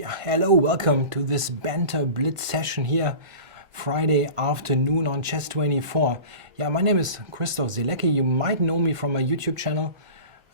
Yeah, hello, welcome to this Banter Blitz session here, Friday afternoon on Chess24. Yeah, my name is Christof Sielecki. You might know me from my YouTube channel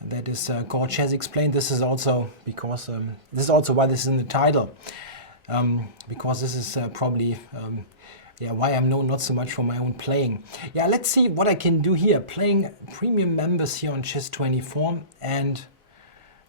that is called ChessExplained. This is also because this is also why this is in the title, because this is probably why I'm known not so much for my own playing. Yeah, let's see what I can do here, playing premium members here on Chess24 and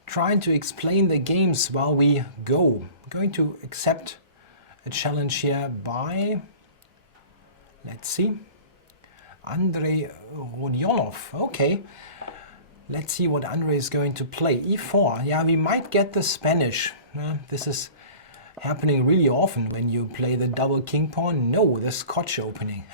trying to explain the games while we go. I'm going to accept a challenge here by, let's see, Andrei Rodionov. Okay, let's see what Andrei is going to play. E4. Yeah, we might get the Spanish. This is happening really often when you play the double king pawn. No, the Scotch opening.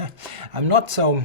I'm not so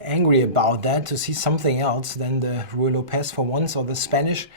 angry about that, to see something else than the Ruy Lopez for once, or the Spanish.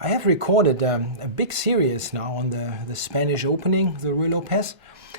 I have recorded a big series now on the Spanish opening, the Ruy Lopez,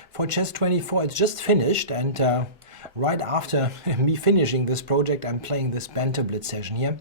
for Chess24. It's just finished, and right after me finishing this project, I'm playing this Banter Blitz session here.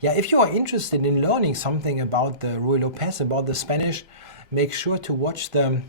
Yeah, if you are interested in learning something about the Ruy Lopez, about the Spanish, make sure to watch the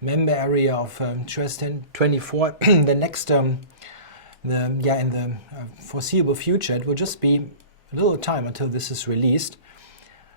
member area of Chess24. The next in the foreseeable future. It will just be a little time until this is released,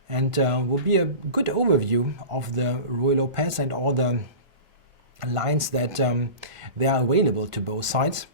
and will be a good overview of the Ruy Lopez and all the lines that they are available to both sides.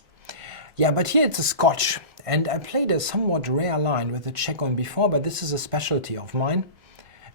Yeah, but here it's a Scotch, and I played a somewhat rare line with a check on before, but this is a specialty of mine,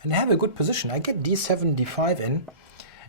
and I have a good position. I get d7, d5 in,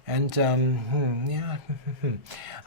and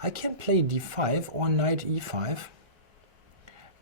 I can play d5 or knight e5.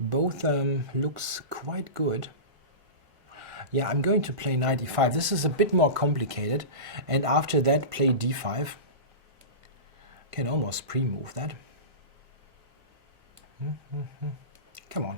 Both looks quite good. Yeah, I'm going to play knight e5. This is a bit more complicated, and after that play d5. Can almost pre-move that. Come on,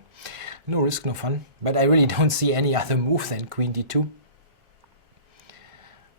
no risk, no fun. But I really don't see any other move than queen d2.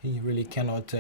He really cannot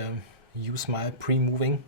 use my pre-moving.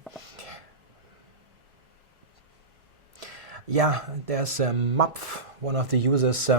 Yeah, there's Mapf, one of the users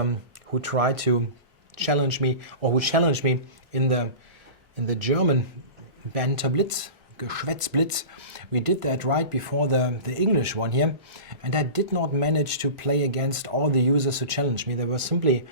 who tried to challenge me, or who challenged me in the German Banter Blitz, Geschwätzblitz. We did that right before the English one here, and I did not manage to play against all the users who challenged me. There were simply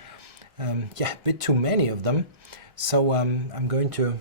a bit too many of them. So I'm going to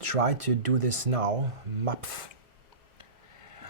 try to do this now. Mapf.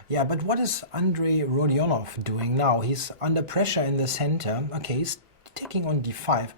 Yeah, but what is Andrei Rodionov doing now? He's under pressure in the center. Okay, he's taking on d5,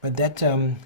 but that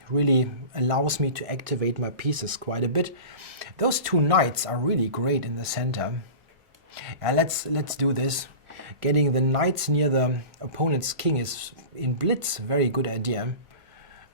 really allows me to activate my pieces quite a bit. Those two knights are really great in the center. Yeah, let's do this. Getting the knights near the opponent's king is, in Blitz, a very good idea.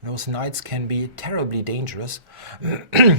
Those knights can be terribly dangerous.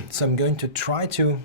So I'm going to try to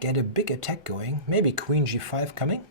get a big attack going. Maybe queen g5 coming.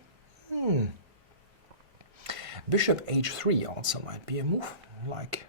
Bishop h3 also might be a move, like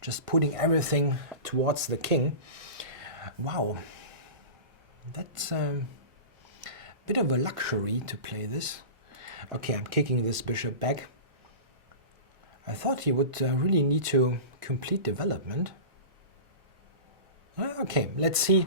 just putting everything towards the king. Wow, that's a bit of a luxury to play this. Okay, I'm kicking this bishop back. I thought he would really need to complete development. Okay, let's see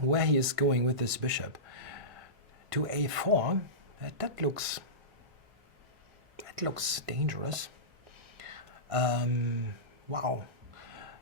where he is going with this bishop. To a4, that looks dangerous. Wow.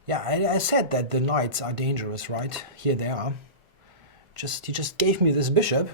Yeah, I said that the knights are dangerous, right? Here they are. He just gave me this bishop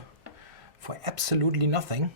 for absolutely nothing.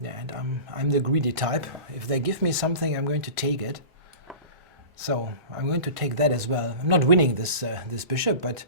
Yeah, and I'm the greedy type. If they give me something, I'm going to take it. So I'm going to take that as well. I'm not winning this bishop, but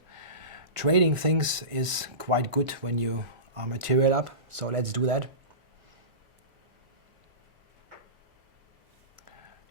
trading things is quite good when you are material up. So let's do that.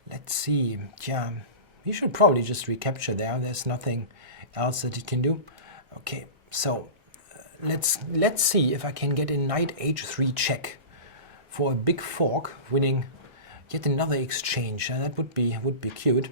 Let's see. Yeah, he should probably just recapture there. There's nothing else that he can do. Okay, so let's see if I can get a knight h3 check for a big fork, winning yet another exchange. That would be cute.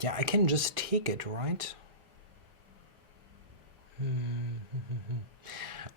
Yeah, I can just take it, right?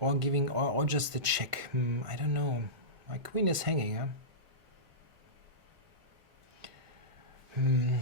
Or just a check. I don't know. My queen is hanging, huh?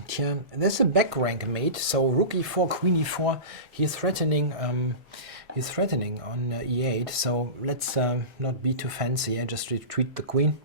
Here, there's a back rank mate, so rook e4, queen e4. He's threatening on e8. So let's not be too fancy. I just retreat the queen.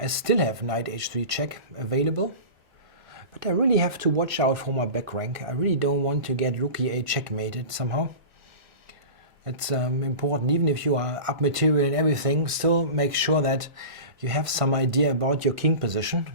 I still have knight h3 check available, but I really have to watch out for my back rank. I really don't want to get rook e8 checkmated somehow. It's important, even if you are up material and everything, still make sure that you have some idea about your king position.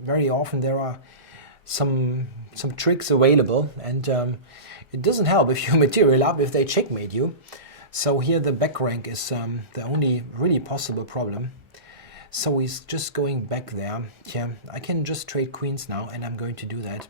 Very often there are some tricks available, and it doesn't help if you material up if they checkmate you. So here the back rank is the only really possible problem. So he's just going back there. Yeah, I can just trade queens now, and I'm going to do that.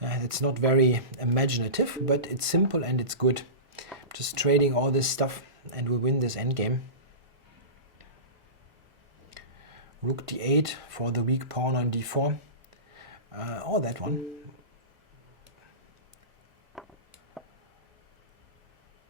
It's not very imaginative, but it's simple and it's good. Just trading all this stuff, and we'll win this endgame. Rook d8 for the weak pawn on d4. Or that one.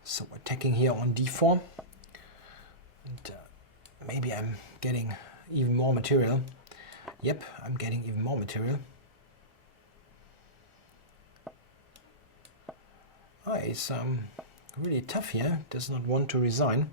So attacking here on d4. And maybe I'm getting even more material. Yep, I'm getting even more material. He's really tough here, does not want to resign.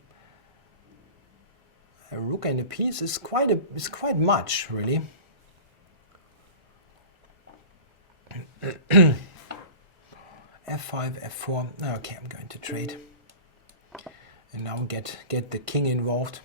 A rook and a piece is quite much, really. f5, f4. Okay, I'm going to trade. And now get the king involved.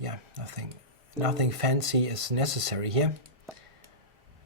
Yeah, nothing fancy is necessary here.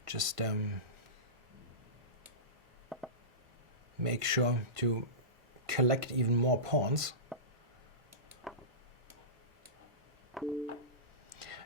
Just make sure to collect even more pawns.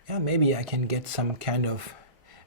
Yeah, maybe I can get some kind of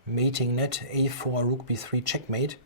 mating net. a4, rook b3 checkmate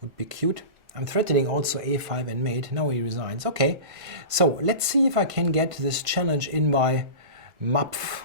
would be cute. I'm threatening also a5 and mate. Now he resigns. Okay, so let's see if I can get this challenge in my mapf.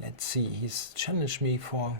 Let's see, he's challenged me for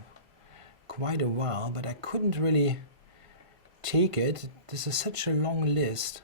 quite a while, but I couldn't really take it. This is such a long list.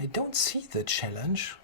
I don't see the challenge.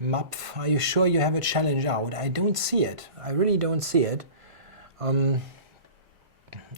Mapf, are you sure you have a challenge out? I don't see it. I really don't see it.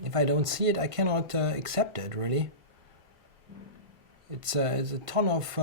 If I don't see it, I cannot accept it, really. It's a ton of...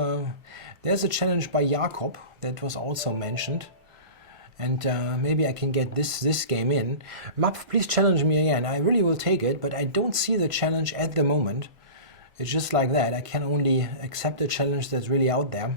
there's a challenge by Jakob that was also mentioned. And maybe I can get this game in. Mapf, please challenge me again. I really will take it, but I don't see the challenge at the moment. It's just like that. I can only accept a challenge that's really out there.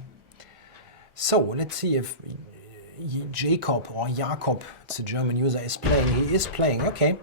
So let's see if Jacob or Jakob, it's a German user, is playing. He is playing. Okay.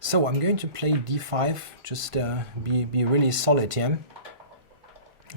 So I'm going to play d5. Just be really solid here.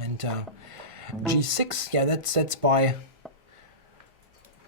And g6. Yeah, that's by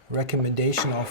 recommendation of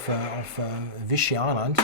Vishy Anand.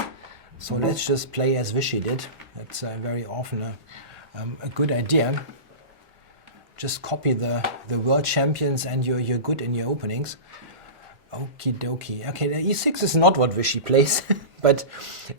So let's just play as Vishy did. That's very often a good idea. Just copy the world champions and you're good in your openings. Okie dokie. Okay, the e6 is not what Vishy plays, but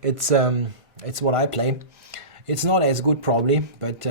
it's what I play. It's not as good probably, but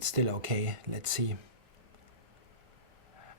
still okay. Let's see.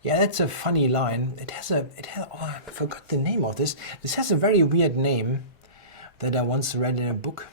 Yeah, that's a funny line. It has oh, I forgot the name of this. This has a very weird name that I once read in a book.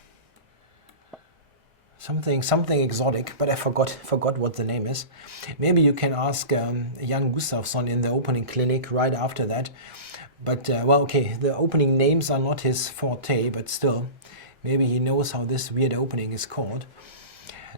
Something exotic, but I forgot what the name is. Maybe you can ask Jan Gustafsson in the opening clinic right after that. But well, okay, the opening names are not his forte, but still, maybe he knows how this weird opening is called.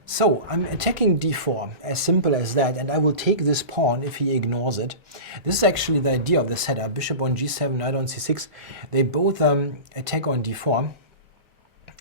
So I'm attacking d4, as simple as that, and I will take this pawn if he ignores it. This is actually the idea of the setup. Bishop on g7, knight on c6. They both attack on d4,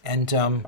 and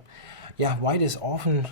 yeah, white is often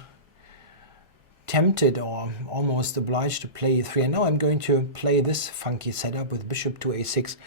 tempted or almost obliged to play e3. And now I'm going to play this funky setup with bishop to a6.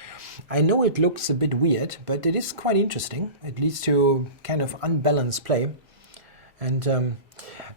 I know it looks a bit weird, but it is quite interesting. It leads to kind of unbalanced play. And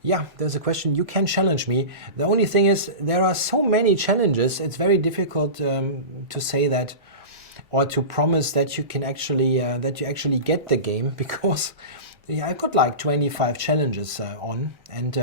yeah, there's a question. You can challenge me. The only thing is there are so many challenges. It's very difficult to say that or to promise that you can actually get the game, because yeah, I've got like 25 challenges on, and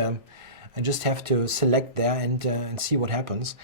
I just have to select there and see what happens.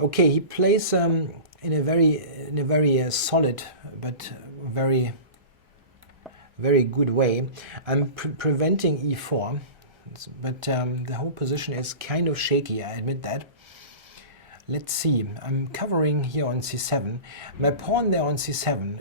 Okay, he plays in a very solid but very good way. I'm preventing e4, but the whole position is kind of shaky, I admit that. Let's see, I'm covering here on c7. My pawn there on c7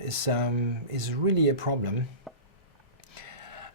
is really a problem.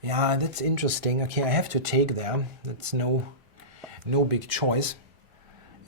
Yeah, that's interesting. Okay, I have to take there. That's no big choice.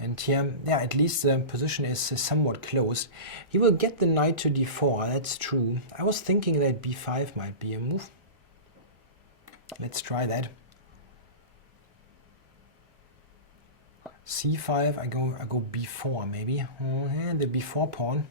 And here, yeah, at least the position is somewhat closed. He will get the knight to d4, that's true. I was thinking that b5 might be a move. Let's try that. c5, I go b4 maybe. Yeah, the b4 pawn.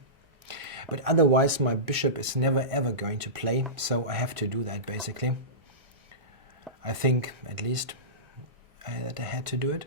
But otherwise my bishop is never ever going to play, so I have to do that basically. I think at least that I had to do it.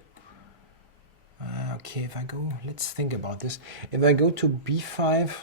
Okay, if I go, let's think about this. If I go to b5,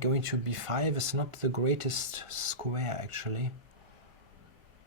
going to b5 is not the greatest square actually.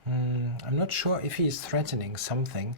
I'm not sure if he is threatening something.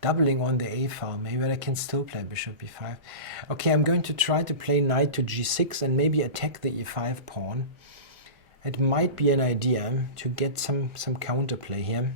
Doubling on the a file, maybe I can still play bishop b5. Okay, I'm going to try to play knight to g6 and maybe attack the e5 pawn. It might be an idea to get some counterplay here.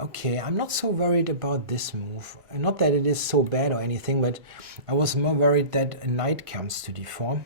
Okay, I'm not so worried about this move. Not that it is so bad or anything, but I was more worried that a knight comes to d4.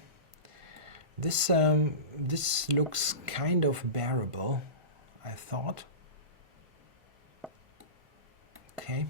This looks kind of bearable, I thought. Okay.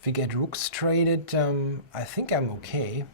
If we get rooks traded, I think I'm okay.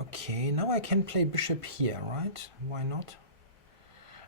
Okay, now I can play bishop here, right? Why not?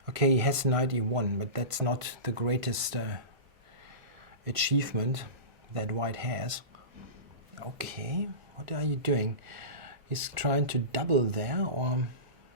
Okay, he has knight e1, but that's not the greatest achievement that white has. Okay, what are you doing? He's trying to double there, or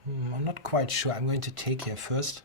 I'm not quite sure. I'm going to take here first.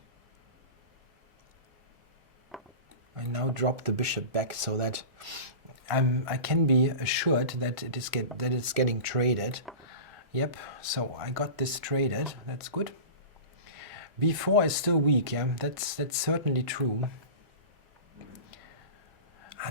I now drop the bishop back so that I can be assured that it's getting traded. Yep, so I got this traded. That's good. b4 is still weak, yeah, that's certainly true. I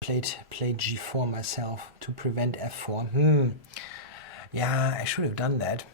played g4 myself to prevent f4. Yeah, I should have done that.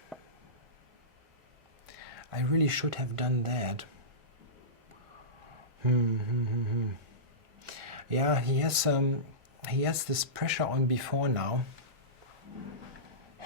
I really should have done that. Yeah, he has this pressure on b4 now.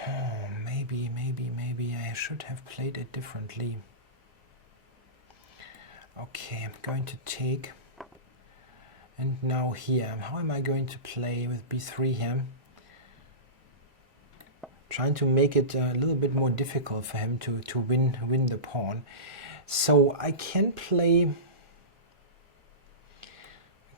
Oh, maybe I should have played it differently. Okay, I'm going to take, and now here, how am I going to play with b3 here? Trying to make it a little bit more difficult for him to win the pawn. So I can play,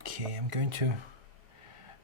okay, I'm going to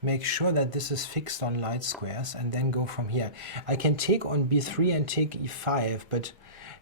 make sure that this is fixed on light squares and then go from here. I can take on b3 and take e5, but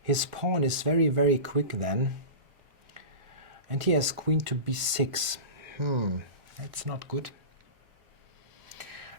his pawn is very, very quick then. And he has queen to b6. That's not good.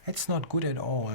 That's not good at all.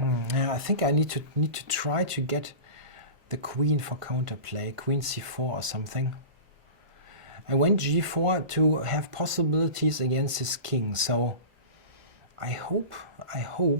Yeah, I think I need to try to get the queen for counterplay, queen c4 or something. I went g4 to have possibilities against his king, so I hope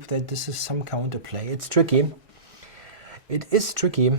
that this is some counterplay. It's tricky. It is tricky.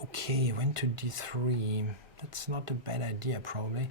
Okay, went to d3. That's not a bad idea, probably.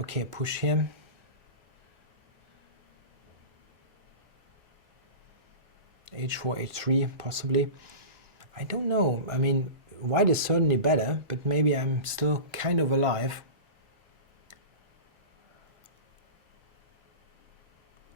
Okay, push him. h4, h3, possibly. I don't know. I mean, white is certainly better, but maybe I'm still kind of alive.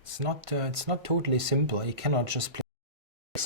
It's not totally simple. You cannot just play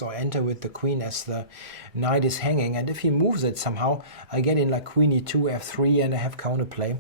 or enter with the queen as the knight is hanging, and if he moves it somehow, I get in like queen e2, f3, and I have counterplay.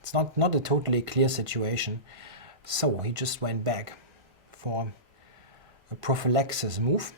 It's not a totally clear situation. So he just went back for a prophylaxis move.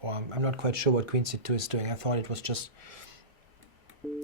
Or I'm not quite sure what queen c2 is doing. I thought it was just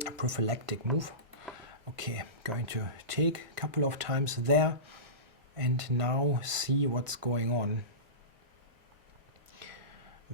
a prophylactic move. Okay, going to take a couple of times there and now see what's going on.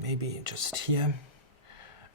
maybe just here,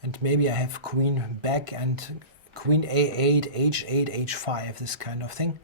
and maybe I have queen back and queen a8, h8, h5, this kind of thing.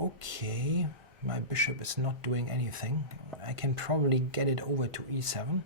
Okay, my bishop is not doing anything. I can probably get it over to e7.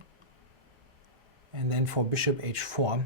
And then for bishop h4.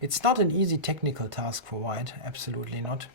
It's not an easy technical task for white, absolutely not.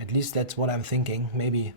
At least that's what I'm thinking. Maybe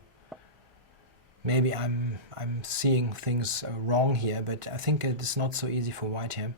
I'm seeing things wrong here, but I think it is not so easy for white here.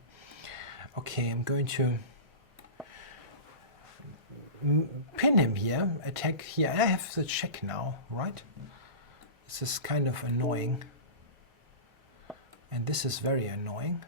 Okay, I'm going to pin him here, attack here. I have the check now, right? This is kind of annoying. And this is very annoying.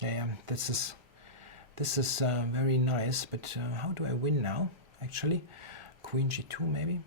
Yeah, this is very nice, but how do I win now, actually? Queen g2 maybe?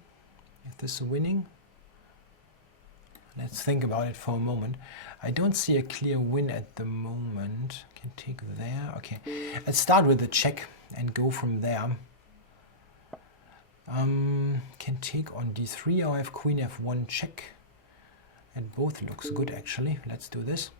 Is this winning? Let's think about it for a moment. I don't see a clear win at the moment. Can take there. Okay, let's start with the check and go from there. Can take on d3 or I have queen f1 check. And both looks good actually. Let's do this.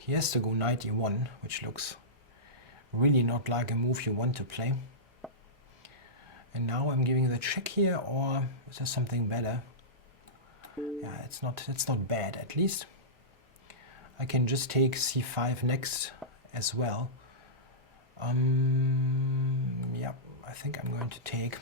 He has to go knight e1, which looks really not like a move you want to play. And now I'm giving the check here, or is there something better? Yeah, it's not bad at least. I can just take c5 next as well. Yeah, I think I'm going to take.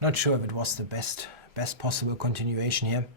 Not sure if it was the best possible continuation here.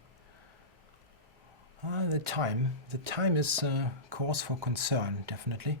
The time is cause for concern, definitely.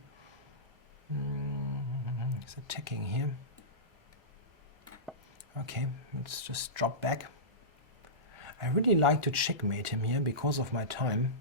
He's attacking here. Okay, let's just drop back. I really like to checkmate him here because of my time.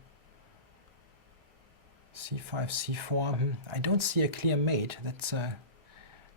c5, c4. I don't see a clear mate. That's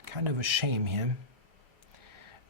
kind of a shame here.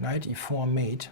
Knight e4 mate.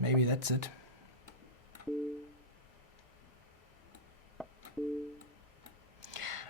Maybe that's it.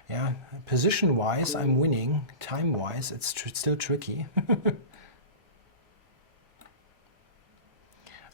Yeah, position-wise, I'm winning. Time-wise, it's still tricky.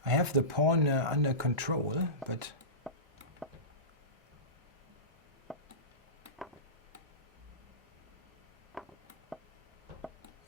I have the pawn under control, but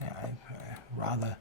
yeah, I rather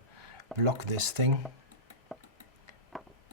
block this thing.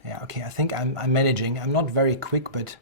Yeah, okay, I think I'm managing. I'm not very quick, but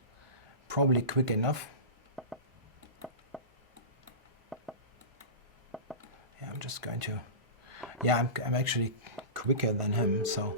probably quick enough. Yeah, I'm just going to. Yeah, I'm actually quicker than him, so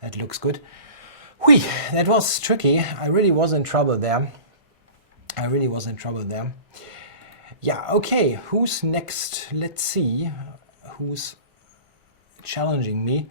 that looks good. Whee, that was tricky. I really was in trouble there. Yeah, okay, who's next? Let's see who's challenging me.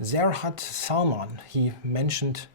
Zerhat Salman, he mentioned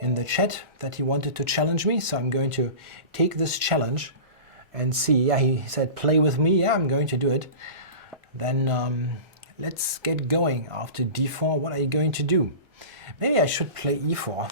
in the chat that he wanted to challenge me, so I'm going to take this challenge and see. Yeah, he said play with me. Yeah, I'm going to do it. Then let's get going. After d4, what are you going to do? Maybe I should play e4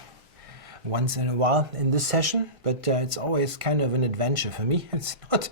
once in a while in this session, but it's always kind of an adventure for me. It's not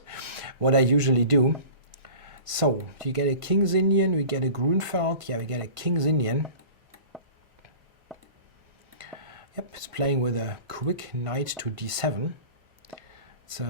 what I usually do. So, do you get a King's Indian? We get a Grunfeld. Yeah, we get a King's Indian. Yep, it's playing with a quick knight to d7. It's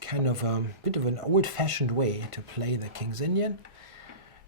kind of a bit of an old-fashioned way to play the King's Indian.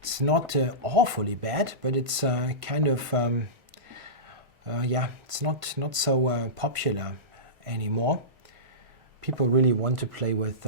It's not awfully bad, but it's kind of, yeah, it's not so popular anymore. People really want to play with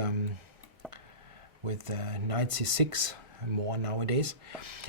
knight c6 more nowadays.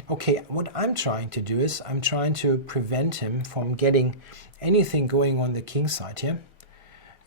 Okay, what I'm trying to do is I'm trying to prevent him from getting anything going on the king side here.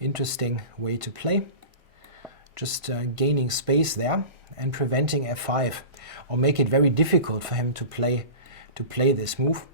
Interesting way to play. Just gaining space there and preventing f5, or make it very difficult for him to play this move.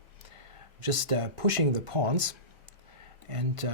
Just pushing the pawns and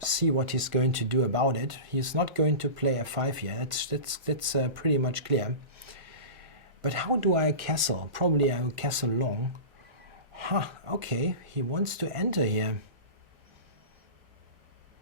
see what he's going to do about it. He's not going to play f5 here. That's pretty much clear. But how do I castle? Probably I will castle long. Huh, okay, he wants to enter here.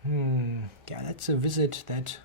Yeah, that's a visit that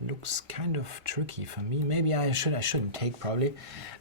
Looks kind of tricky for me. Maybe I shouldn't take, probably.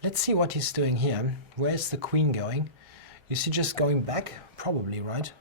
Let's see what he's doing here. Where's the queen going? Is he just going back? Probably, right?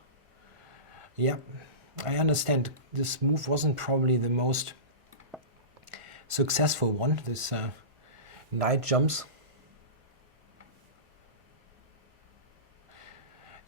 Yeah, I understand this move wasn't probably the most successful one, this knight jumps.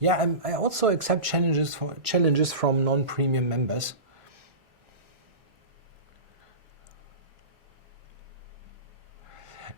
Yeah, I also accept challenges from non-premium members.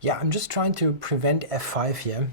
Yeah, I'm just trying to prevent f5 here.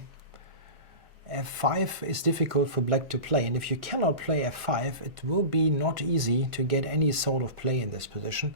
f5 is difficult for black to play, and if you cannot play f5, it will be not easy to get any sort of play in this position.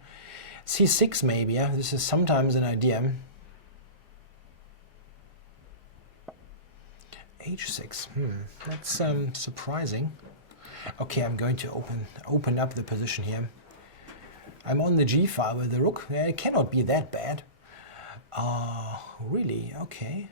c6 maybe, yeah, this is sometimes an idea. h6, that's surprising. Okay, I'm going to open up the position here. I'm on the g file with the rook. It cannot be that bad. Really? Okay.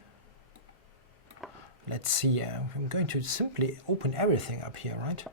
Let's see. I'm going to simply open everything up here, right?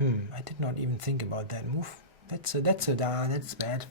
I did not even think about that move. That's bad.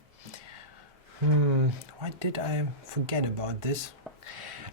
Why did I forget about this?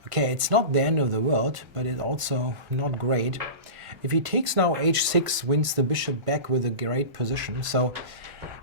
Okay, it's not the end of the world, but it's also not great. If he takes now h6, wins the bishop back with a great position. So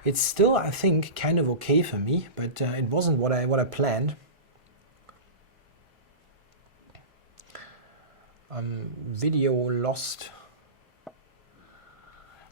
it's still, I think, kind of okay for me, but it wasn't what I planned. Video lost.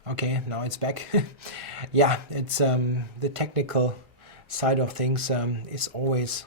Okay, now it's back. Yeah, it's the technical side of things is always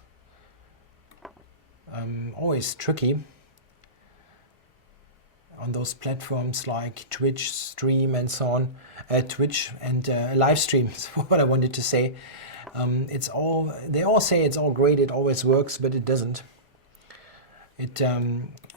tricky on those platforms like Twitch, Stream, and so on. Twitch and live stream is what I wanted to say. They all say it's all great, it always works, but it doesn't. It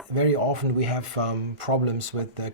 very often we have problems with the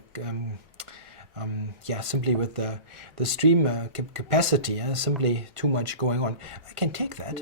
simply with the stream capacity. Simply too much going on. I can take that.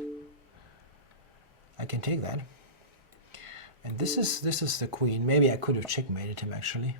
And this is the queen. Maybe I could have checkmated him actually.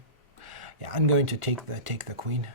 Yeah, I'm going to take the queen.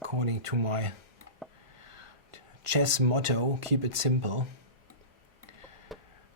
According to my chess motto, keep it simple.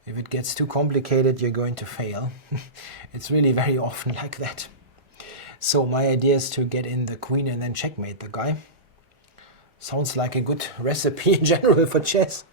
If it gets too complicated, you're going to fail. It's really very often like that. So my idea is to get in the queen and then checkmate the guy. Sounds like a good recipe in general for chess.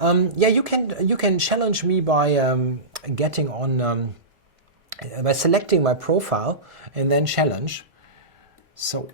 Yeah, you can challenge me by getting on by selecting my profile and then challenge. So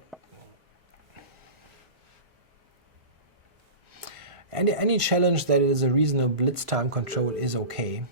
any challenge that is a reasonable blitz time control is okay.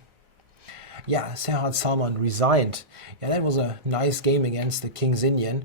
Yeah, Serhat Salman resigned. Yeah, that was a nice game against the King's Indian.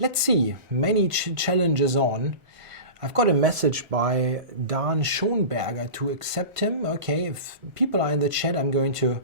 Let's see, many challenges on. I've got a message by Dan Schoenberger to accept him. Okay, if people are in the chat, I'm going to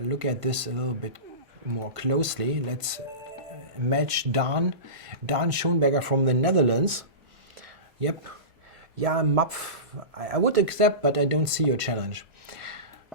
look at this a little bit more closely. Let's match Dan Schoenberger from the Netherlands. Yep. Yeah, Mapf, I would accept, but I don't see your challenge.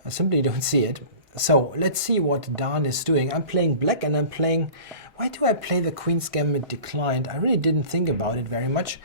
I simply don't see it. So let's see what Dan is doing. I'm playing black and I'm playing... Why do I play the Queen's Gambit declined? I really didn't think about it very much.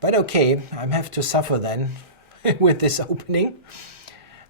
But okay, I have to suffer then with this opening.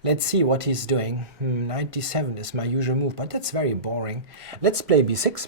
Let's see what he's doing. Knight d7 is my usual move, but that's very boring. Let's play b6.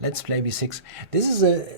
Let's play b6. This is a...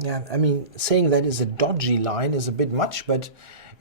Yeah, I mean, saying that is a dodgy line is a bit much, but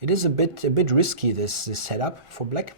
it is a bit risky, this setup for black.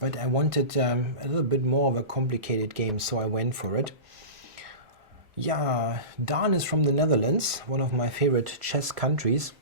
But I wanted a little bit more of a complicated game, so I went for it. Yeah, Dan is from the Netherlands, one of my favorite chess countries.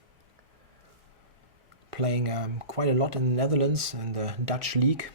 Playing quite a lot in the Netherlands and the Dutch league.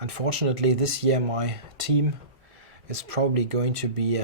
Unfortunately, this year my team is probably going to be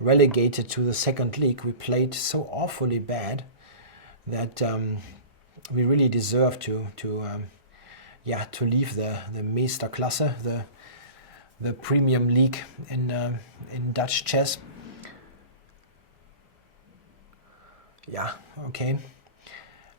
relegated to the second league. We played so awfully bad that we really deserve to leave the Meesterklasse, the premium league in Dutch chess. Yeah, okay.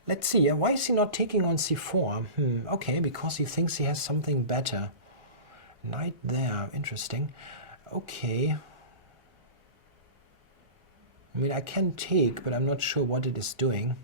Let's see. Why is he not taking on c4? Okay, because he thinks he has something better. Knight there, interesting. Okay. I mean, I can take, but I'm not sure what it is doing.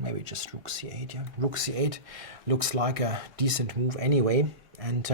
Maybe just rook c8, yeah. Rook c8 looks like a decent move anyway, and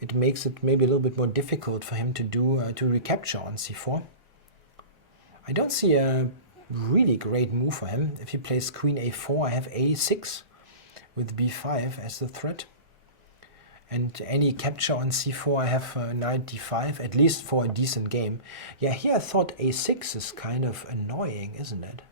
it makes it maybe a little bit more difficult for him to do to recapture on c4. I don't see a really great move for him. If he plays queen a4, I have a6 with b5 as the threat. And any capture on c4, I have knight d5, at least for a decent game. Yeah, here I thought a6 is kind of annoying, isn't it?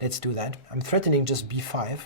Let's do that. I'm threatening just b5.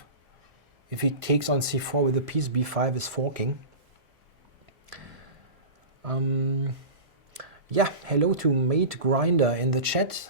If he takes on c4 with a piece, b5 is forking. Yeah, hello to Mate Grinder in the chat.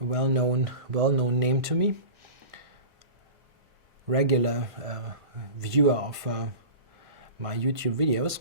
A well-known name to me. Regular viewer of my YouTube videos.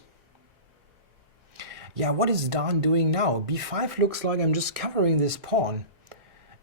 Yeah, what is Dan doing now? b5 looks like I'm just covering this pawn.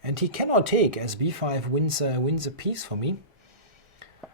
And he cannot take, as b5 wins a piece for me.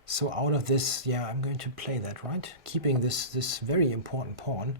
So out of this, yeah, I'm going to play that, right? Keeping this very important pawn.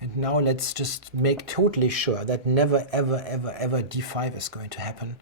And now let's just make totally sure that never, ever, ever, ever d5 is going to happen.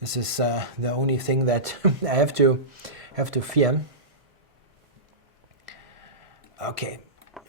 This is the only thing that I have to fear. Okay,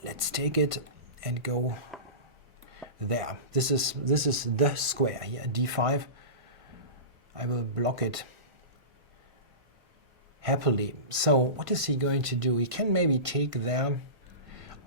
let's take it and go there. This is the square here, d5. I will block it happily. So what is he going to do? He can maybe take there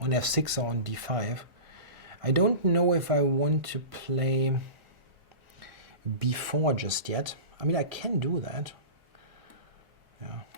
on f6 or on d5. I don't know if I want to play b4 just yet. I mean, I can do that.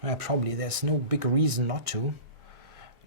Yeah, probably there's no big reason not to.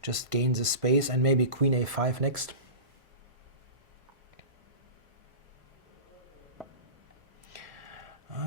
Just gain the space and maybe queen a5 next.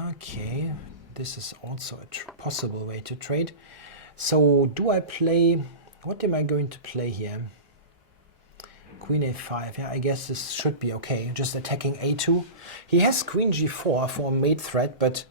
Okay, this is also a possible way to trade. So do I play, what am I going to play here? Queen a5, yeah, I guess this should be okay. Just attacking a2. He has queen g4 for a mate threat, but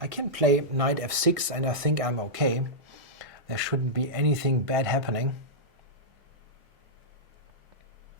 I can play knight f6 and I think I'm okay. There shouldn't be anything bad happening.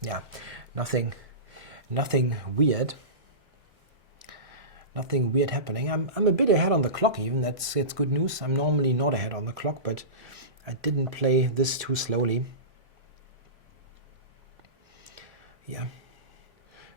Yeah, nothing weird. Nothing weird happening. I'm a bit ahead on the clock even. It's good news. I'm normally not ahead on the clock, but I didn't play this too slowly. Yeah,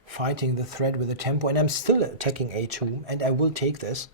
fighting the threat with the tempo, and I'm still attacking a2, and I will take this.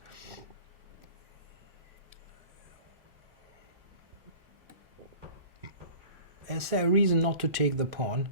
Is there a reason not to take the pawn?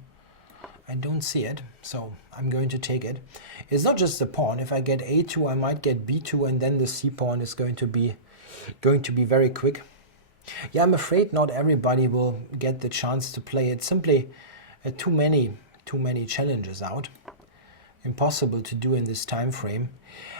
I don't see it, so I'm going to take it. It's not just the pawn. If I get a2, I might get b2, and then the c pawn is going to be very quick. Yeah, I'm afraid not everybody will get the chance to play it. Simply too many challenges out. Impossible to do in this time frame.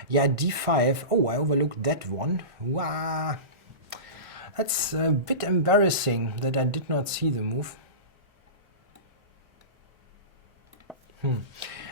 Yeah, d5. Oh, I overlooked that one. Wow. That's a bit embarrassing that I did not see the move.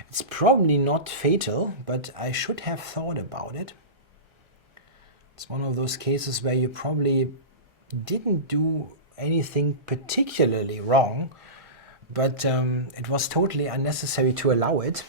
It's probably not fatal, but I should have thought about it. It's one of those cases where you probably didn't do anything particularly wrong, but it was totally unnecessary to allow it.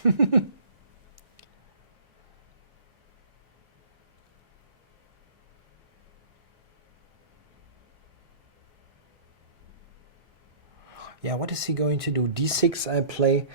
Yeah, what is he going to do? d6 I play.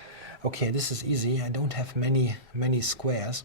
Okay, this is easy. I don't have many squares.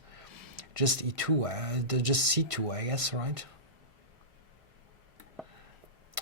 Just e2, just c2, I guess, right?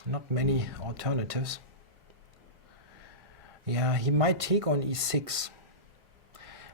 Not many alternatives. Yeah, he might take on e6.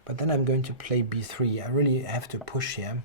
But then I'm going to play b3. I really have to push here.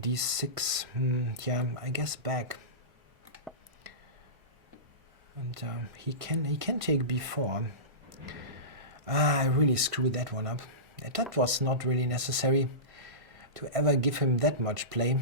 d6, yeah, I guess back. And he can take b4. I really screwed that one up. That was not really necessary to ever give him that much play.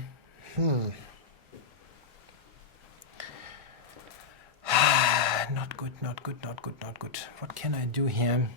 Not good, not good, not good, not good. What can I do here?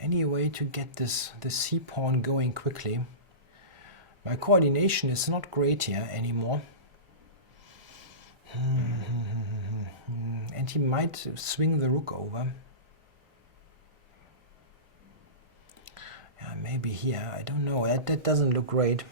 Any way to get the c pawn going quickly? My coordination is not great here anymore. And And he might swing the rook over. Yeah, maybe here, I don't know, that doesn't look great.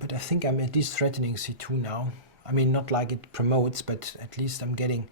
But I think I'm at least threatening c2 now. I mean, not like it promotes, but at least I'm getting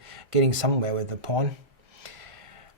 somewhere with the pawn.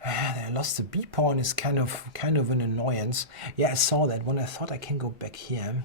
I lost the b pawn is kind of an annoyance. Yeah, I saw that when I thought I can go back here.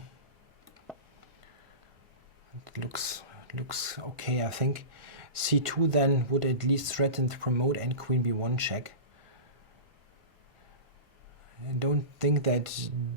It looks okay, I think. c2 then would at least threaten to promote and queen b1 check. I don't think that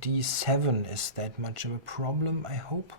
d7 is that much of a problem, I hope.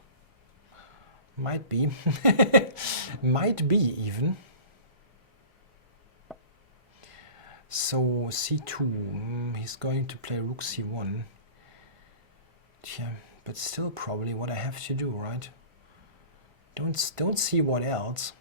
Might be. Might be even. So c2, he's going to play rook c1. Yeah, but still probably what I have to do, right? Don't see what else.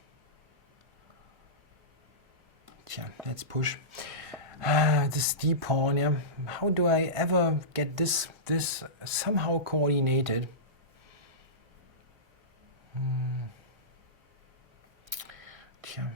Yeah, let's push. This d pawn, yeah. How do I ever get this somehow coordinated? Yeah,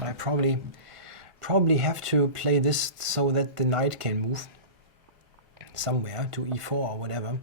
I probably have to play this so that the knight can move somewhere to e4 or whatever.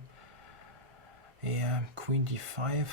Yeah, queen d5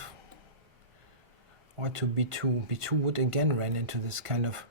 or to b2. b2 would again run into this kind of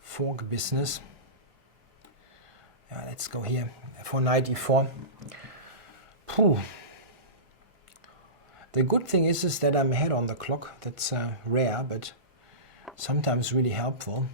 fork business. Yeah, let's go here for knight e4. Phew. The good thing is that I'm ahead on the clock. That's rare, but sometimes really helpful.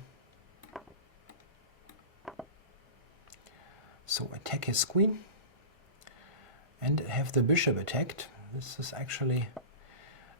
So attack his queen and have the bishop attacked. This is actually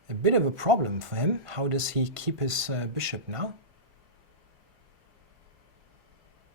a bit of a problem for him. How does he keep his bishop now?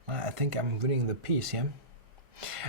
I think I'm winning the piece here.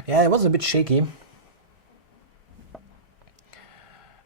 Yeah, it was a bit shaky.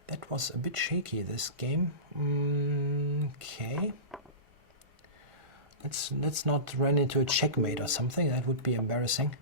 That was a bit shaky, this game. Okay. Let's not run into a checkmate or something. That would be embarrassing.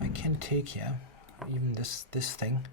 I can take here, even this thing.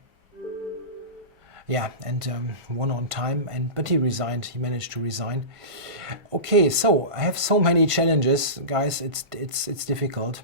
Yeah, and won on time, but he resigned. He managed to resign. Okay, so I have so many challenges, guys. It's difficult,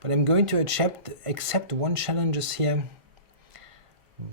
but I'm going to accept one challenge here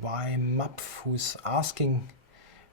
by Mapf, who's asking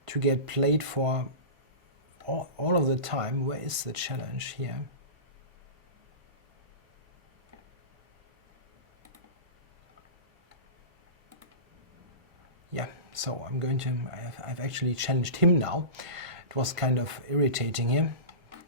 to get played for all of the time. Where is the challenge here? Yeah, so I'm going to, I've actually challenged him now. It was kind of irritating him.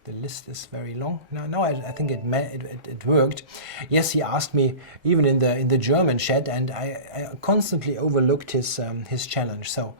The list is very long. Now I think it worked. Yes, he asked me even in the German chat, and I constantly overlooked his challenge. So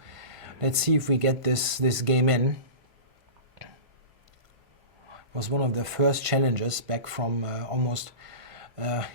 let's see if we get this game in. It was one of the first challenges back from almost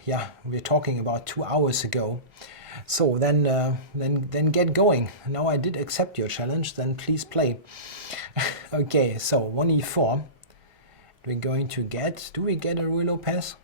yeah, we're talking about 2 hours ago. So then get going. Now I did accept your challenge, then please play. Okay, so 1 e4. We're going to get, do we get a Ruy Lopez?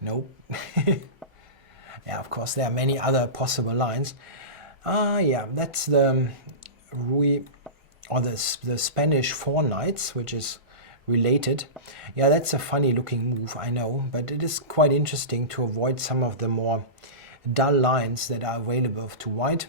Nope. Yeah, of course, there are many other possible lines. Yeah, that's the Ruy, or the Spanish 4 knights, which is related. Yeah, that's a funny looking move, I know, but it is quite interesting to avoid some of the more dull lines that are available to white.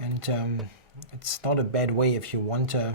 And it's not a bad way if you want to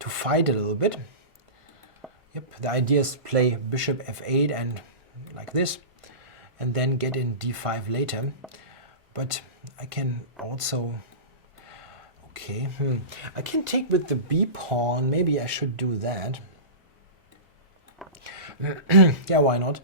fight a little bit. Yep, the idea is to play bishop f8 and like this, and then get in d5 later. But I can also, okay, I can take with the b pawn. Maybe I should do that. Yeah, why not?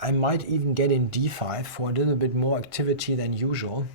I might even get in d5 for a little bit more activity than usual.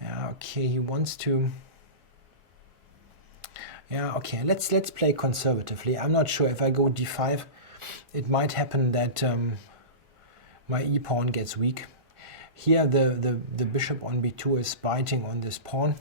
Yeah, okay, he wants to. Yeah, okay, let's play conservatively. I'm not sure if I go d5, it might happen that my e-pawn gets weak. Here the bishop on b2 is biting on this pawn,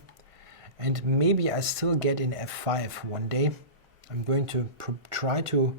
and maybe I still get in f5 one day. I'm going to try to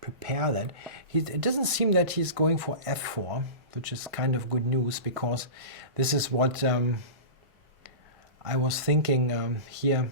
prepare that. It doesn't seem that he's going for f4, which is kind of good news, because this is what I was thinking here.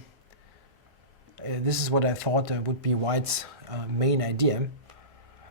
This is what I thought would be White's main idea.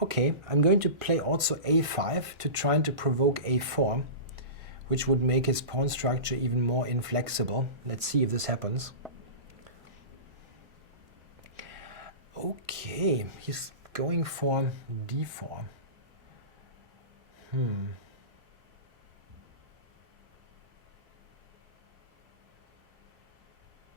Okay, I'm going to play also a5 to try to provoke a4, which would make his pawn structure even more inflexible. Let's see if this happens. Okay, he's going for d4.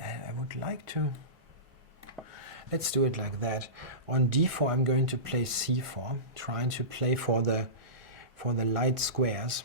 I would like to... Let's do it like that. On d4, I'm going to play c4, trying to play for the light squares.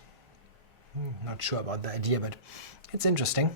Not sure about the idea, but it's interesting.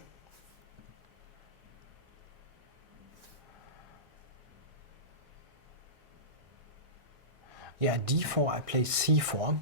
Yeah, d4, I play c4,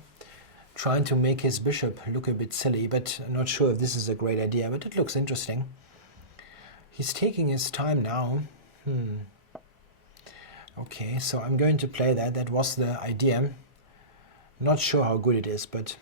trying to make his bishop look a bit silly, but I'm not sure if this is a great idea, but it looks interesting. He's taking his time now. Okay, so I'm going to play that. That was the idea. Not sure how good it is, but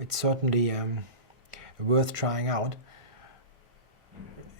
it's certainly worth trying out.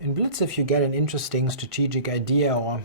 In Blitz, if you get an interesting strategic idea or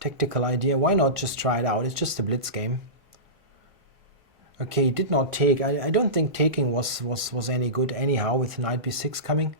tactical idea, why not just try it out? It's just a Blitz game. Okay, he did not take. I don't think taking was any good anyhow with knight b6 coming.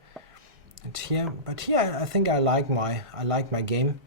And here, but here I think I like my game.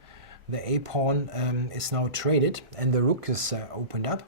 The a pawn is now traded and the rook is opened up.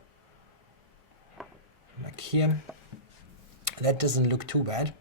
Like here, that doesn't look too bad.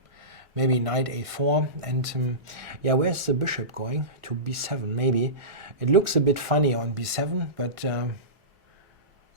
Maybe knight a4 and yeah, where's the bishop going? To b7 maybe. It looks a bit funny on b7, but well,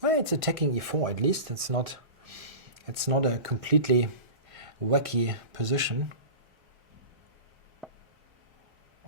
it's attacking e4 at least. It's not a completely wacky position.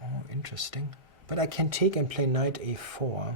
Oh, interesting. But I can take and play knight a4.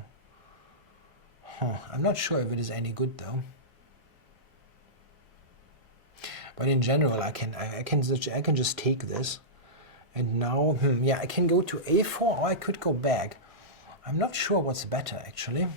I'm not sure if it is any good though. But in general, I can just take this, and now yeah, I can go to a4 or I could go back. I'm not sure what's better actually.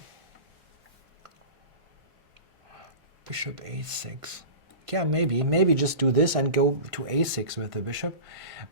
Bishop a6. Yeah, maybe just do this and go to a6 with the bishop,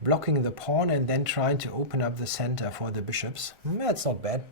blocking the pawn and then trying to open up the center for the bishops. That's not bad.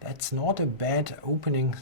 That's not a bad opening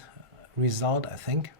result, I think.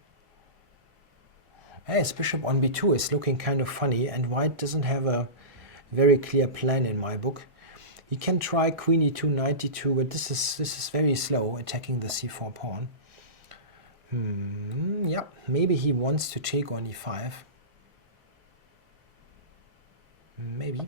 His bishop on b2 is looking kind of funny, and White doesn't have a very clear plan in my book. He can try queen e2, knight d2, but this is very slow, attacking the c4 pawn. Yeah, maybe he wants to take on e5. Maybe.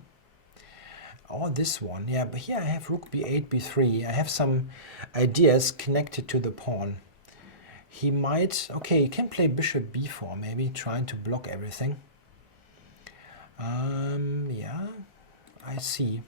Or this one, yeah, but here I have rook b8, b3. I have some ideas connected to the pawn. He might, okay, he can play bishop b4, maybe trying to block everything. Yeah, I see.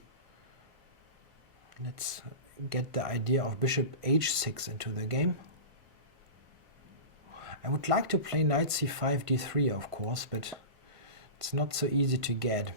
Let's get the idea of bishop h6 into the game. I would like to play knight c5, d3, of course, but it's not so easy to get.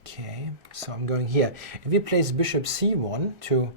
Okay, so I'm going here. If he plays bishop c1 to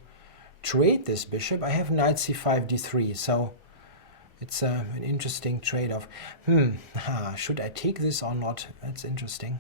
trade this bishop, I have knight c5, d3, so it's an interesting trade-off. Should I take this or not? That's interesting.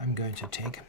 I'm going to take.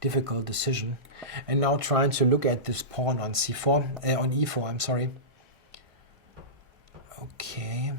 Difficult decision. And now trying to look at this pawn on c4, on e4, I'm sorry. Okay.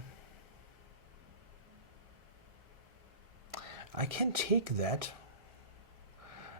I can take that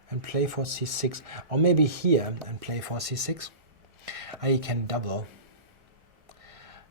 and play for c6, or maybe here and play for c6. I can double.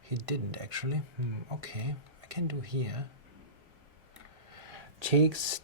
He didn't actually. Okay, I can do here. Takes.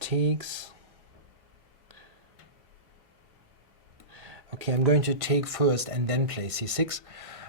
Okay, I'm going to take first and then play c6.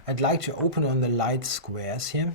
I'd like to open on the light squares here.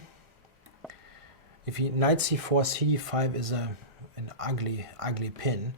If he knight c4, c5 is an ugly pin.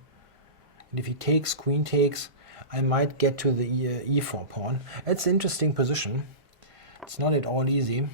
And if he takes, queen takes, I might get to the e4 pawn. It's an interesting position. It's not at all easy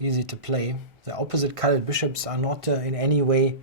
to play. The opposite colored bishops are not in any way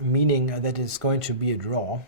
meaning that it's going to be a draw.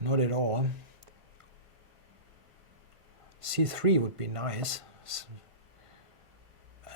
Not at all. c3 would be nice.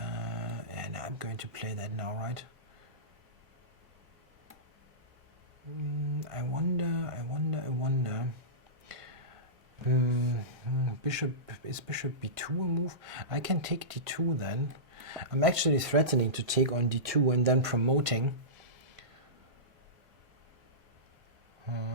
And And I'm going to play that now, right? I wonder. Is bishop b2 a move? I can take d2 then. I'm actually threatening to take on d2 and then promoting.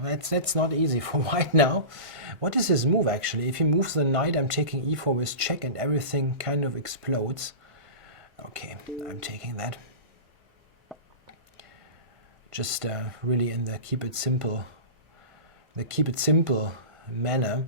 That's not easy for white now. What is his move actually? If he moves the knight, I'm taking e4 with check and everything kind of explodes. Okay, I'm taking that. Just really in the keep it simple manner.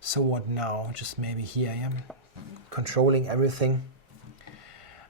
So what now? Just maybe here I am controlling everything.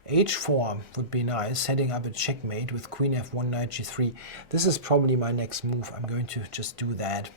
h4 would be nice, setting up a checkmate with queen f1, knight g3. This is probably my next move. I'm going to just do that.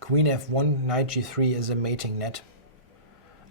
Queen f1, knight g3 is a mating net.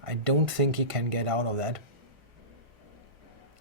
I don't think he can get out of that.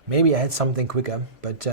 Maybe I had something quicker, but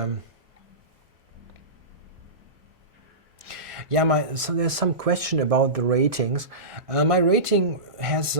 yeah, so there's some question about the ratings. My rating has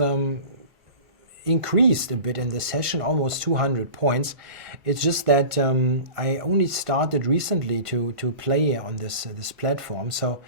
increased a bit in the session, almost 200 points. It's just that I only started recently to play on this platform, so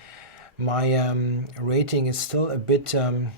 my rating is still a bit on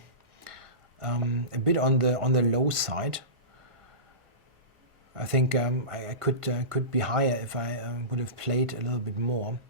the low side. I think I could be higher if I would have played a little bit more.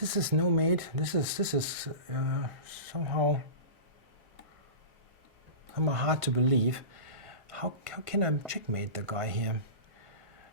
This is no mate. This is somehow hard to believe. How can I checkmate the guy here?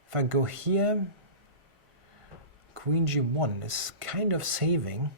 If I go here, queen g1 is kind of saving.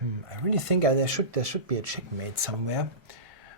I really think there should be a checkmate somewhere,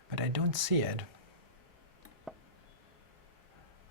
but I don't see it.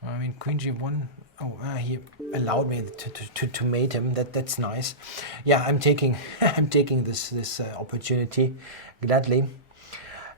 I mean, queen g1. Oh, he allowed me to mate him. That's nice. Yeah, I'm taking this opportunity gladly.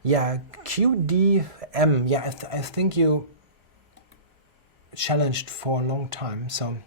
Yeah, qdm. Yeah, I think you challenged for a long time, so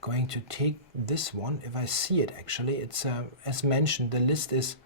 going to take this one. If I see it, actually, it's as mentioned, the list is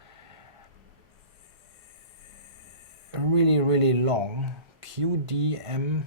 really long. qdm.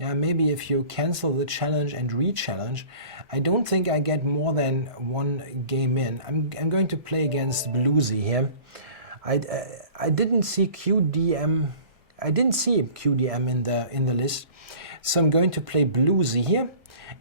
Yeah, maybe if you cancel the challenge and re-challenge, I don't think I get more than one game in. I'm going to play against Bluesy here. I didn't see qdm. I didn't see qdm in the list, so I'm going to play Bluesy here,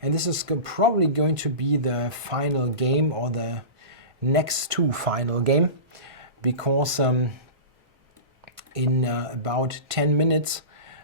and this is probably going to be the final game or the next two final game, because in about 10 minutes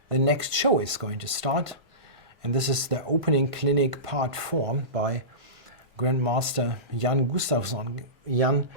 the next show is going to start, and this is the opening clinic part 4 by Grandmaster Jan Gustafsson. Jan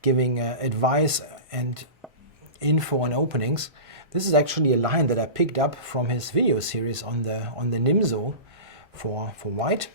giving advice and info on openings. This is actually a line that I picked up from his video series on the Nimzo for white.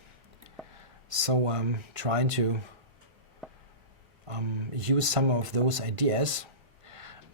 So I'm trying to use some of those ideas.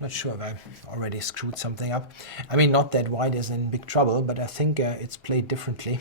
Not sure if I already screwed something up. I mean, not that white is in big trouble, but I think it's played differently.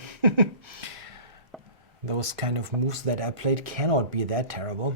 Those kind of moves that I played cannot be that terrible.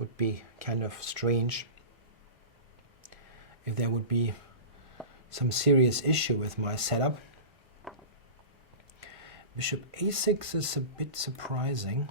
Would be kind of strange if there would be some serious issue with my setup. Bishop a6 is a bit surprising.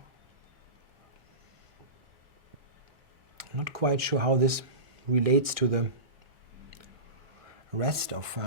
Not quite sure how this relates to the rest of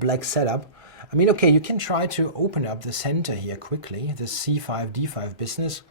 black setup. I mean, okay, you can try to open up the center here quickly, the c5 d5 business,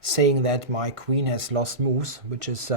saying that my queen has lost moves, which is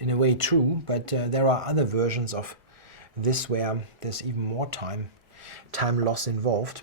in a way true, but there are other versions of this where there's even more time loss involved.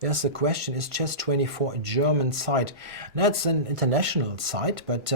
There's the question, is Chess24 a German site? That's an international site, but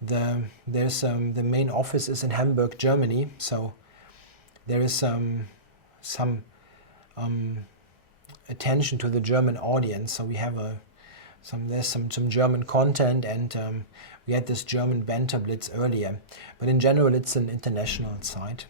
the main office is in Hamburg, Germany, so there is some attention to the German audience. So we have there's some German content, and we had this German Banter Blitz earlier, but in general it's an international site.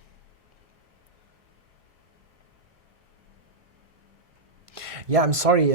Yeah, I'm sorry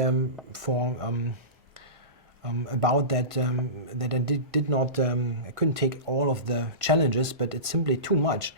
for about that. That I did not. I couldn't take all of the challenges, but it's simply too much.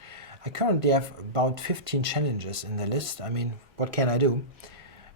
I currently have about 15 challenges in the list. I mean, what can I do?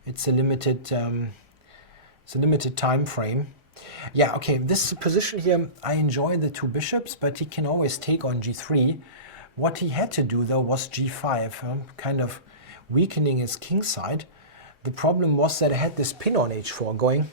It's a limited. It's a limited time frame. Yeah. Okay. This position here, I enjoy the two bishops, but he can always take on g3. What he had to do though was g5, kind of weakening his king side. The problem was that I had this pin on h4 going.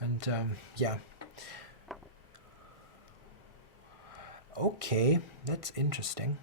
And yeah. Okay, that's interesting.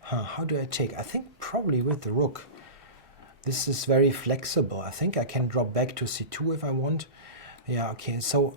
How do I take? I think probably with the rook. This is very flexible. I think I can drop back to c2 if I want. Yeah, okay, so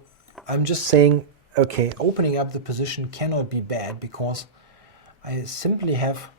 I'm just saying, okay, opening up the position cannot be bad because I simply have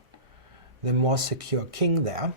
the more secure king there.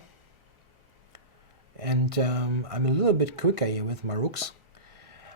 And I'm a little bit quicker here with my rooks.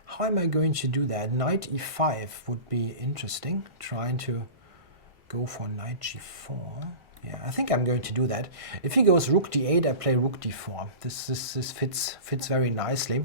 How am I going to do that? Knight e5 would be interesting. Trying to go for knight g4. Yeah, I think I'm going to do that. If he goes rook d8, I play rook d4. This fits very nicely.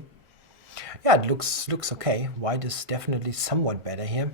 Yeah, it looks okay. White is definitely somewhat better here.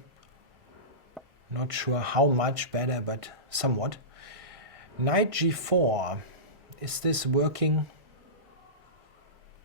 Not sure how much better, but somewhat. Knight g4. Is this working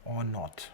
or not?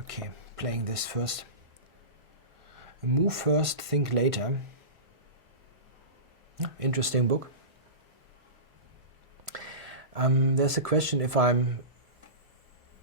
Okay, playing this first. Move first, think later. Interesting book. There's a question if I'm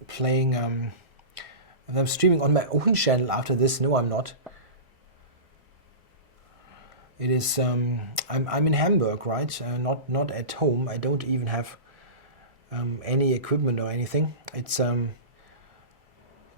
playing, if I'm streaming on my own channel after this. No, I'm not. It is, I'm in Hamburg, right? Not at home. I don't even have any equipment or anything. It's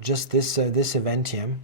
just this event here.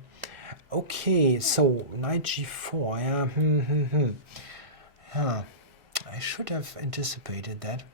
Okay, so knight g4. Yeah. Huh. I should have anticipated that.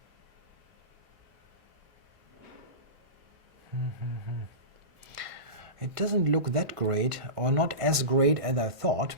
It doesn't look that great, or not as great as I thought.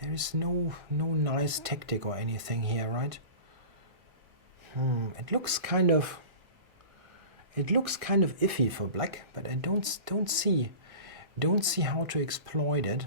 There is no nice tactic or anything here, right? It looks kind of iffy for black, but I don't see how to exploit it.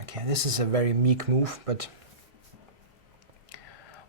Okay, this is a very meek move, but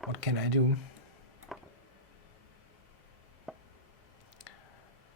what can I do?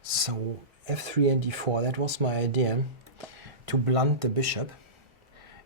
So f3 and d4, that was my idea, to blunt the bishop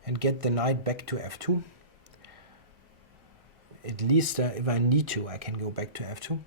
and get the knight back to f2. At least if I need to, I can go back to f2.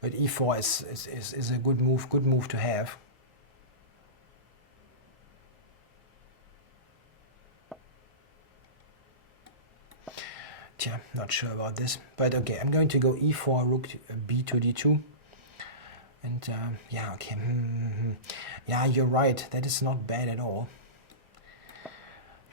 But e4 is a good move to have. Yeah, not sure about this, but okay, I'm going to go e4, rook b to d2, and yeah, okay, yeah, you're right, that is not bad at all.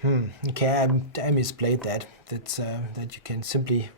Okay, I misplayed that. That's that you can simply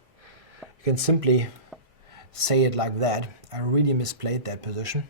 say it like that. I really misplayed that position.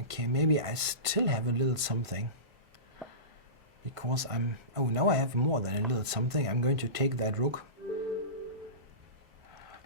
Okay, maybe I still have a little something. Because oh, now I have more than a little something. I'm going to take that rook.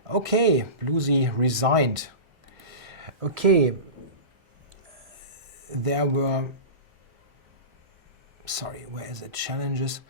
Okay, Bluesy resigned. Okay, there were, sorry, where is it? Challenges.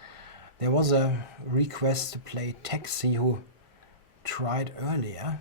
There was a request to play Taxi who tried earlier.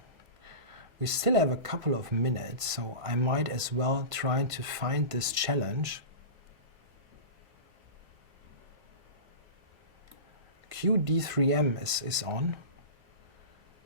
We still have a couple of minutes, so I might as well try to find this challenge. QD3M is on,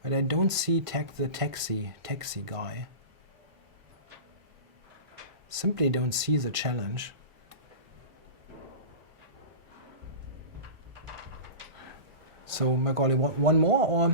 but I don't see the taxi guy. Simply don't see the challenge. So Macaulay, one more, or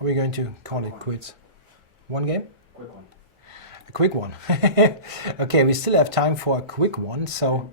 are we going to call it quits? One game? Quick one. A quick one. Okay, we still have time for a quick one, so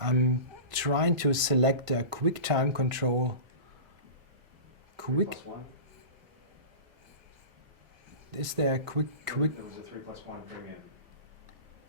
I'm trying to select a quick time control. Quick. Is there a quick? There was a 3+1 premium.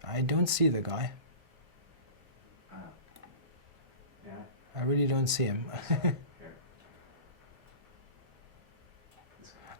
I don't see the guy. Yeah. I really don't see him.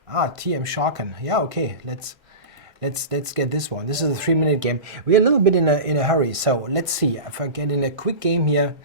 TM Sharken. Yeah, okay. Let's get this one. This is a 3-minute game. We're a little bit in a hurry, so let's see if I get in a quick game here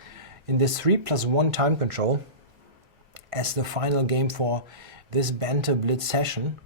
in this 3+1 time control as the final game for this Banter Blitz session.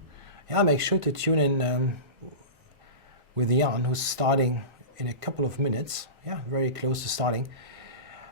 Yeah, make sure to tune in with Jan, who's starting in a couple of minutes. Yeah, very close to starting.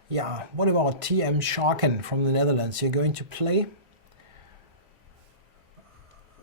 Yeah, what about TM Sharken from the Netherlands? You're going to play?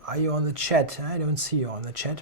Are you on the chat? I don't see you on the chat.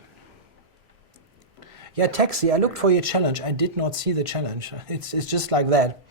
Yeah, Taxi, I looked for your challenge. I did not see the challenge. It's just like that.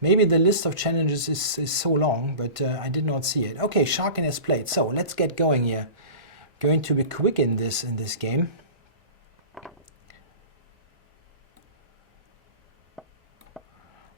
Maybe the list of challenges is so long, but I did not see it. Okay, Sharken has played. So let's get going here. Going to be quick in this game.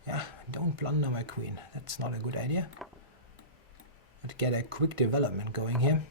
Yeah, don't blunder my queen. That's not a good idea. Let's get a quick development going here.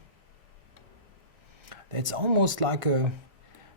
It's almost like a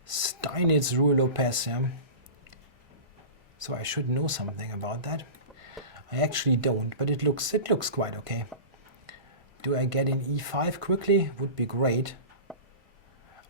Steinitz Ruy Lopez, yeah? So I should know something about that. I actually don't, but it looks quite okay. Do I get in e5 quickly? Would be great.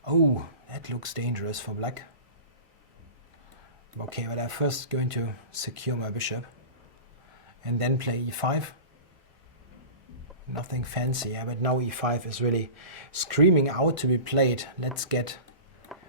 Oh, that looks dangerous for black. Okay, but I'm first going to secure my bishop and then play e5. Nothing fancy, yeah, but now e5 is really screaming out to be played. Let's get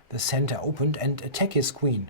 the center opened and attack his queen.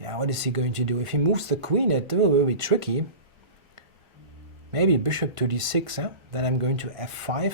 Yeah, what is he going to do? If he moves the queen, it will be tricky. Maybe bishop to d6, huh? Then I'm going to f5.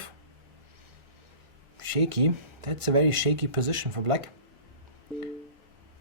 Shaky. That's a very shaky position for black.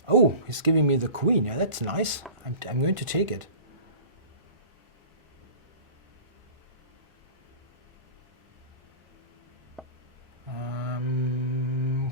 Oh, he's giving me the queen. Yeah, that's nice. I'm going to take it.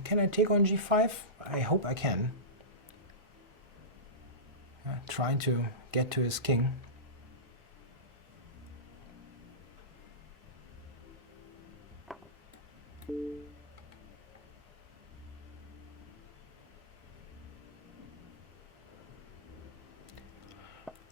Can I take on g5? I hope I can. Trying to get to his king.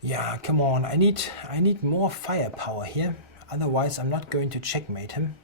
Yeah, come on. I need more firepower here. Otherwise, I'm not going to checkmate him.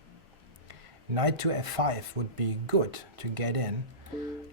Knight to f5 would be good to get in.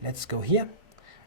Let's go here.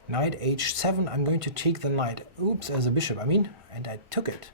Knight h7. I'm going to take the knight. Oops, as a bishop, I mean. And I took it.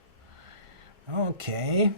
Okay.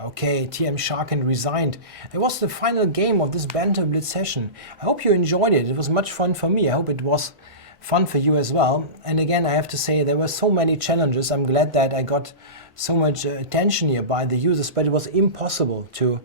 Okay, TM Sharken resigned. It was the final game of this Banter Blitz session. I hope you enjoyed it. It was much fun for me. I hope it was fun for you as well. And again, I have to say there were so many challenges. I'm glad that I got so much attention here by the users, but it was impossible to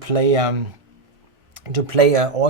play all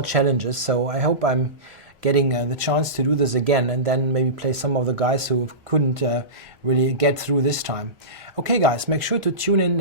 challenges. So I hope I'm getting the chance to do this again and then maybe play some of the guys who couldn't really get through this time. Okay, guys, make sure to tune in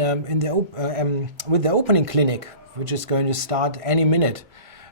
with the opening clinic, which is going to start any minute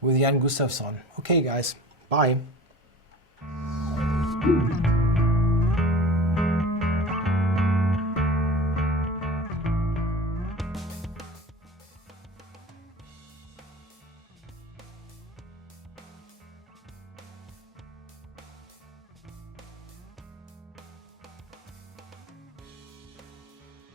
with Jan Gustafsson. Okay, guys, bye.